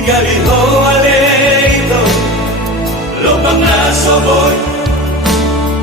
gali ho aleito lopang na soboy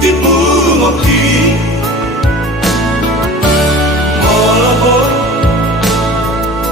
tipungokti moloboy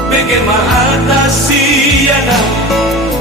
pengen maatasi na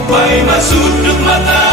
may masudok mata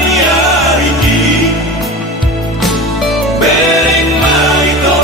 niya iki bereng maito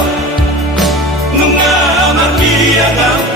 nunga makiagang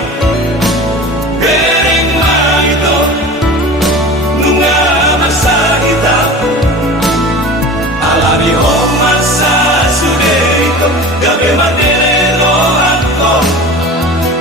alami ho masa suderito gabe materero ako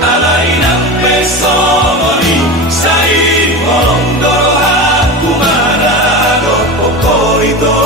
alay ng peso moli sa imondoro aku marago pokorito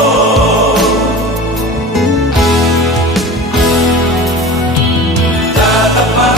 tatapa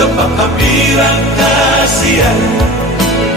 dapat kapirang kasihan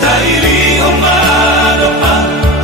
taili umano pa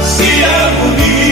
siya muli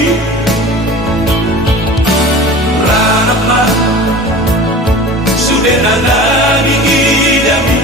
denanani idami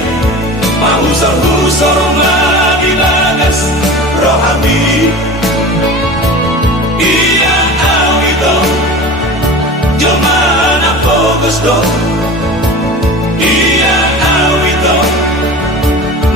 mahusor-husor magilangas rohami iya awito jomana fokus do iya awito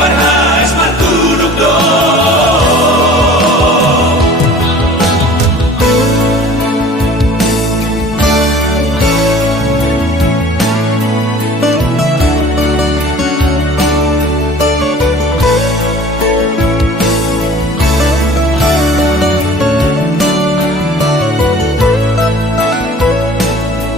marhais matuduk do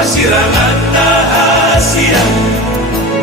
pasirangan rahasia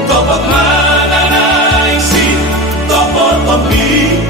topok mana naisi topok topi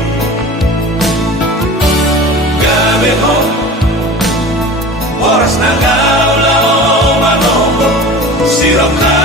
gabe ho oras nagaw lao manopo siroka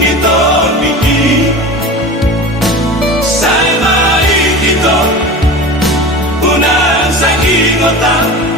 iton biki say maik ito unang sa ingotang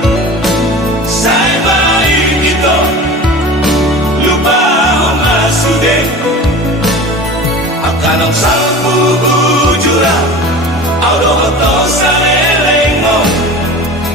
akanong salpu bujura audo hoto salelengmo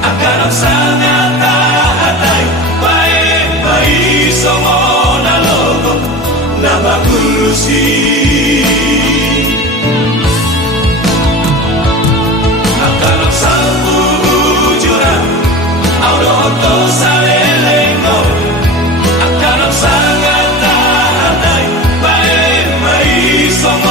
akanong sangata hatay pae pai songo na logo na bagulusi